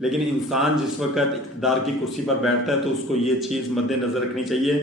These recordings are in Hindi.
लेकिन इंसान जिस वक्त इक़्तिदार की कुर्सी पर बैठता है तो उसको ये चीज़ मद्देनज़र रखनी चाहिए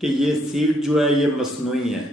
कि ये सीट जो है ये मसनूई है,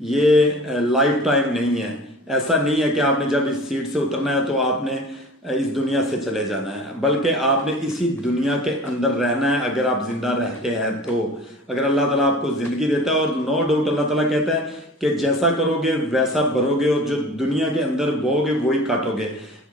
ये लाइफ टाइम नहीं है। ऐसा नहीं है कि आपने जब इस सीट से उतरना है तो आपने इस दुनिया से चले जाना है, बल्कि आपने इसी दुनिया के अंदर रहना है अगर आप जिंदा रहते हैं तो। अगर अल्लाह ताला आपको ज़िंदगी देता है, और नो डाउट अल्लाह ताला कहता है कि जैसा करोगे वैसा भरोगे, और जो दुनिया के अंदर बोओगे वही काटोगे।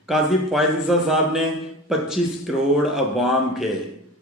काजी फॉयज ईसा साहब ने 25 करोड़ अवाम के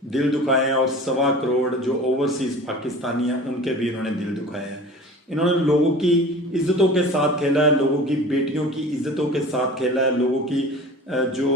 दिल दुखाए हैं, और 1.25 करोड़ जो ओवरसीज पाकिस्तानी हैं उनके भी इन्होंने दिल दुखाए हैं। इन्होंने लोगों की इज्जतों के साथ खेला है, लोगों की बेटियों की इज्जतों के साथ खेला है, लोगों की जो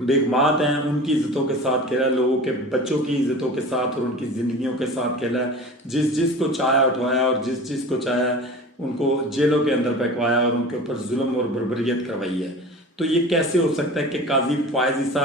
बेगमात हैं उनकी इज्जतों के साथ खेला है, लोगों के बच्चों की इज्जतों के साथ और उनकी ज़िंदगियों के साथ खेला है। जिस जिस को चाया उठवाया, और जिस जिस को चाया उनको जेलों के अंदर फेंकवाया, और उनके ऊपर जुल्म और बर्बरियत करवाई है। तो ये कैसे हो सकता है कि काजी फॉयज ईसा